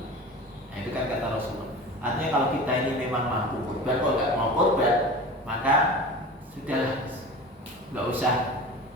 Nah itu kan kata Rasulullah. Artinya kalau kita ini memang mampu korban, kalau nggak mau korban maka sudah nggak usah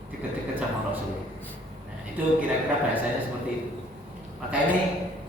deket-deket sama Rasul. Nah itu kira-kira bahasanya seperti itu. Maka ini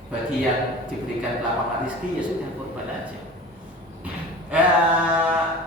bagi yang diberikan lapangan rezeki ya sudah korban aja.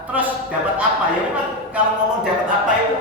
Terus dapat apa? Ya memang kalau ngomong dapat apa itu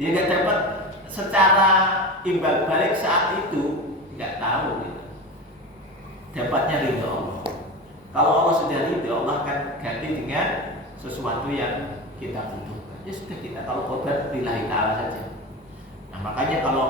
ya nggak dapat secara imbal balik saat itu, nggak tahu gitu. Dapatnya ridho Allah. Kalau Allah sudah ridho, Allah akan ganti dengan sesuatu yang kita butuhkan. Ya sudah, kita kalau korban lillahi ta'ala saja. Nah makanya kalau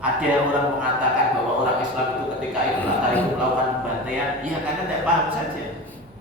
ada orang mengatakan bahwa orang Islam itu ketika Idul Adha itu melakukan pembantaian, ya karena tidak paham saja.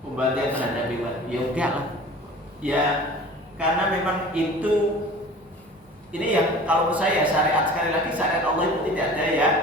pembantian terhadap hewan. Ya enggak lah. Ya karena memang itu ini yang kalau menurut saya syariat, sekali lagi syariat Allah itu tidak ada yang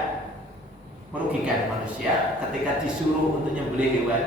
merugikan manusia ketika disuruh untuk nyembelih hewan,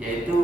yaitu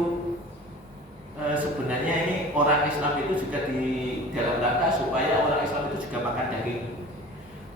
sebenarnya ini orang Islam itu juga di dalam rangka supaya orang Islam itu juga makan daging.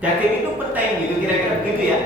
Daging itu penting gitu, kira-kira begitu ya.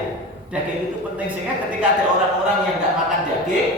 Daging itu penting sehingga ketika ada orang-orang yang nggak makan daging,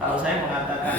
kalau saya mengatakan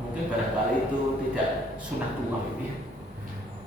mungkin barangkali itu tidak sunah tua gitu ya.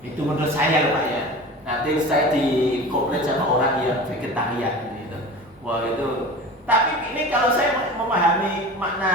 Itu menurut saya loh Pak ya. Nanti saya dikomplain sama orang yang vegetarian gitu. Wah itu. Tapi ini kalau saya memahami makna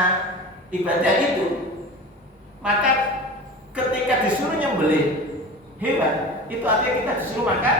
ibadah itu, maka ketika disuruh nyembelih hewan, itu artinya kita disuruh makan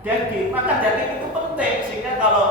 daging. Makan daging itu penting sehingga kalau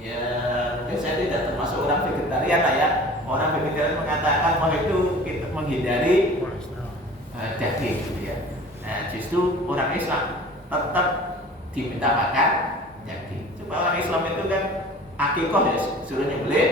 ya mungkin saya tidak termasuk orang vegetarian lah ya. Orang vegetarian mengatakan bahwa itu kita menghindari daging gitu ya. Nah justru orang Islam tetap diminta makan daging. Supaya orang Islam itu kan akikoh ya suruh nyembelih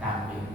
kambing.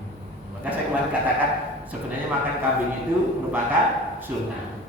Maka saya kemarin katakan sebenarnya makan kambing itu merupakan sunnah.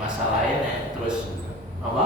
Masalah lain terus apa?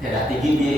Darah tinggi dia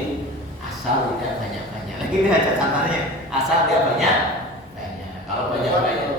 asal tidak banyak-banyak. Lagi ini ada catatannya asal tidak banyak-banyak. Kalau banyak-banyak,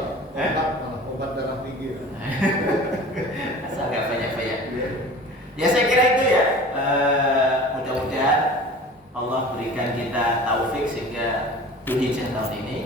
obat darah tinggi. asal tidak banyak-banyak. Ya saya kira itu ya. Mudah-mudahan Allah berikan kita taufik sehingga Dzulhijjah tahun ini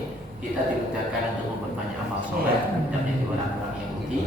kita dimudahkan untuk memperbanyak amal soleh dan menjadi orang-orang yang muti.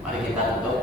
Mari kita tutup